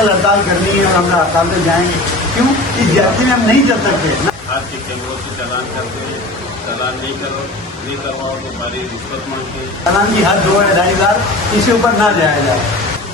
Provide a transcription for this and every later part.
हड़ताल करनी है और हम हड़ताल पे जाएंगे। क्यों? इस ज्यादती में हम नहीं चल सकते। आज के कैमरों से चालान करते हैं, चालान नहीं करवाओ तो भारी रिश्वत मांगते हैं। चालान की हद 2,500 इससे ऊपर ना जाया जाए।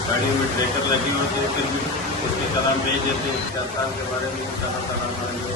गाड़ियों में ट्रैकर लगे होते हैं, फिर भी उसके चालान भेज देते हैं। सरकार के बारे में सारा चालान मांगे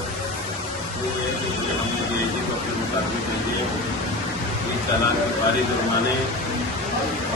ये है कि हमने DIG को अपने मुताबिक दे दिए। ये चालान के भारी जुर्माने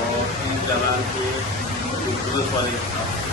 और इन चालान के पुलिस वाले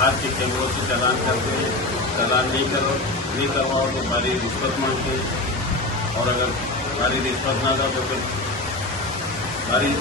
आज के कैमरों से चालान करते हैं, चालान नहीं करवाओ तो भारी रिश्वत मांगते हैं और अगर भारी रिश्वत ना दो तो फिर भारी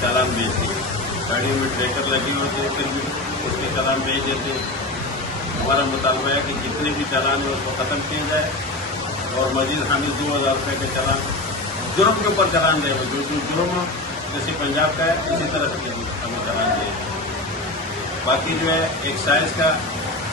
चालान भेजते हैं। गाड़ियों में ट्रैकर लगे होते हैं, फिर भी उसके चालान भेज देते हैं। हमारा मुतालबा है कि जितने भी चालान है उसको खत्म किया जाए और मजीद हमें 2,000 रुपये के चालान जुर्म के ऊपर चालान दे। जो जुर्म जैसे पंजाब का है इसी तरह से हमें चालान दे। बाकी जो है एक्साइज का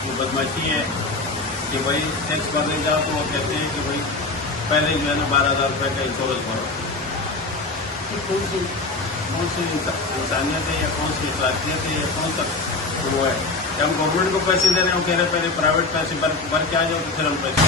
जो बदमाशी है कि भाई टैक्स भरने जाओ तो वो कहते हैं कि भाई पहले जो है ना 12,000 रुपये का इंश्योरेंस भरो। कौन सी इंसानियत है या कौन सी इखलाकियत है या कौन सा वो है कि हम गवर्नमेंट को पैसे दे रहे हैं। वो कह रहे पहले प्राइवेट पैसे भर के आ जाओ तो फिर हम पैसे।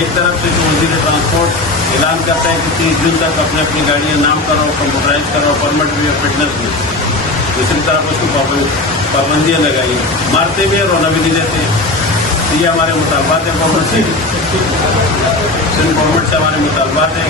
एक तरफ से जो वजीर ट्रांसपोर्ट ऐलान करता है कि 30 जून तक अपनी गाड़ियाँ नाम करो, कंप्यूटराइज करो, परमिट भी और फिटनेस भी। दूसरी तरफ उसको पाबंदियाँ लगाई, मारते भी और रोना भी नहीं देते। ये हमारे मुतालबात है गवर्नमेंट से, सिंध गवर्नमेंट से हमारे मुतालबात है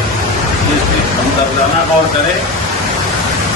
कि इस पर हम दर्दाना गौर करें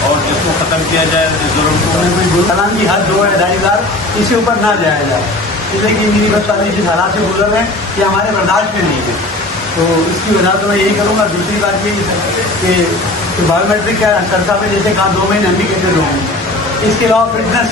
और इसको ख़त्म किया जाए। इस जुर्म को चालान की हद 2,500 इससे ऊपर ना जाया जाए। इसलिए कि मेरी बस वाली जिस हालात से गुजर रहे हैं ये हमारे बर्दाश्त में नहीं है। तो इसकी वजह तो मैं यही करूँगा। दूसरी बात ये कि बायोमेट्रिक का सरकार में जैसे कहा 2 महीने इंडिकेटेड होंगे। इसके अलावा फिटनेस,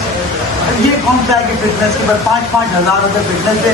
ये कौन सा है कि फिटनेस के बाद 5-5 हज़ार रुपये फिटनेस पे,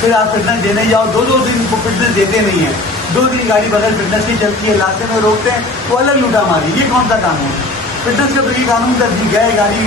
फिर आप फिटनेस देने जाओ 2-2 दिन को फिटनेस देते नहीं है। 2 दिन गाड़ी बगैर फिटनेस की चलती है, रास्ते में रोकते हैं वो अलग लूटा मारी। ये कौन सा कानून है? फिटनेस का तो ये कानून कर दी गए, गाड़ी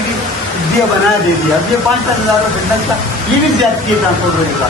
दिया बनाया दे दिया। अब ये 5-5 हज़ार रुपये फिटनेस का ये भी ज्यादती है ट्रांसपोर्ट वाले का।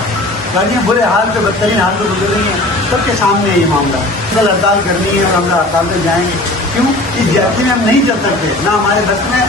गाड़ियाँ बुरे हाल पे बदतरीन हाल पे गुजर रही हैं, सबके सामने है ये मामला। कल हड़ताल करनी है और हम हड़ताल पे जाएंगे। क्यों? इस ज्यादती में हम नहीं चल सकते, ना हमारे बस में।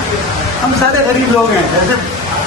हम सारे गरीब लोग हैं, ऐसे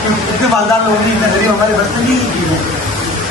इतने मालदार लोग नहीं, इतने गरीब हमारे बस में नहीं की चीज़ें।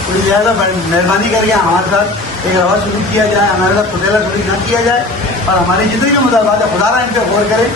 तो लिहाजा मेहरबानी करके हमारे साथ एक रवा शुरू किया जाए, हमारे साथ खुदेला शुरू न किया जाए और हमारी जितनी भी मुतालबात है खुदा इन पर गौर करें।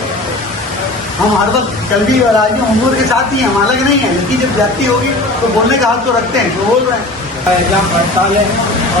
हम हर वक्त कल भी और आज भी उम्र के साथ ही हैं, हम अलग नहीं है। लेकिन जब ज्यादती होगी तो बोलने का हक तो रखते हैं, जो बोल रहे हैं। जहाँ हड़ताल है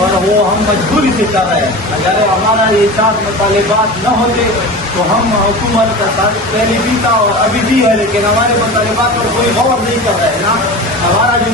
और वो हम मजबूरी से कर रहे हैं। अगर हमारा ये 4 मुतालिबात न होते तो हम हुकूमत का साथ पहले भी था और अभी भी है, लेकिन हमारे मुतालिबात पर कोई गौर नहीं कर रहे हैं ना। हमारा जो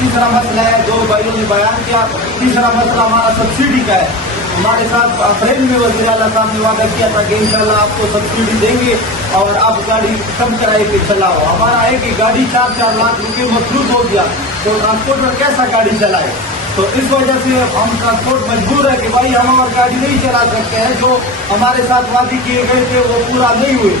तीसरा मसला है, 2 भाइयों ने बयान किया। तीसरा मसला हमारा सब्सिडी का है। हमारे साथ अप्रैल में वज़ीर आला साहब ने वादा किया था कि इंशाल्लाह आपको सब्सिडी देंगे और आप गाड़ी कम किराए पे चलाओ। हमारा है कि गाड़ी 4-4 लाख रुपये मसरूफ हो गया तो ट्रांसपोर्टर कैसा गाड़ी चलाए। तो इस वजह से हम ट्रांसपोर्ट मजबूर है कि भाई हम और गाड़ी नहीं चला सकते हैं। जो हमारे साथ वादे किए गए थे वो पूरा नहीं हुए।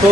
तो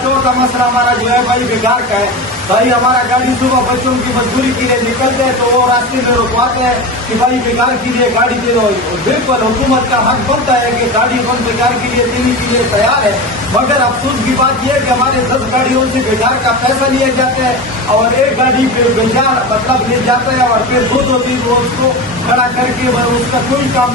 चौथा मसला हमारा जो है भाई बेकार का है। भाई हमारा गाड़ी सुबह बच्चों की मजबूरी के लिए निकलते हैं तो वो रास्ते में रुकवाते हैं कि भाई बेकार के लिए गाड़ी दे दो। बिल्कुल हुकूमत का हक बनता है कि गाड़ी हम बेकार के लिए देने के लिए तैयार है, मगर अफसोस की बात यह है कि हमारे 10 गाड़ियों से बेकार का पैसा लिया जाता है और एक गाड़ी पे बेकार मतलब ले जाता है और फिर 2-2 दिन वो उसको खड़ा करके उसका कोई काम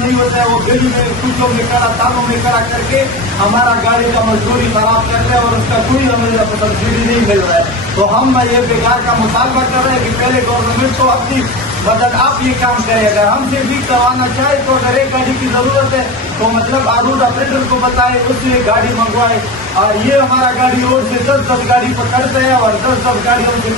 नहीं होता है। वो गली में कुछों में खड़ा, तालों में खड़ा करके हमारा गाड़ी का मजदूरी खराब करते हैं और उसका कोई हमें सब्सिडी नहीं मिल रहा है। तो हम ये बेकार का मुतालबा कर रहे हैं कि पहले गवर्नमेंट को अपनी मतलब आप ये काम करें। अगर हमसे भी करवाना चाहे तो अगर एक गाड़ी की जरूरत है तो मतलब आरूद ऑपरेटर को बताए, उससे गाड़ी मंगवाए। और ये हमारा गाड़ी रोड से 10-10 गाड़ी पकड़ते हैं और 10-10 गाड़ियों से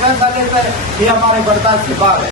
पैसा लेता है, ये हमारे बर्दाश्त के बाहर है।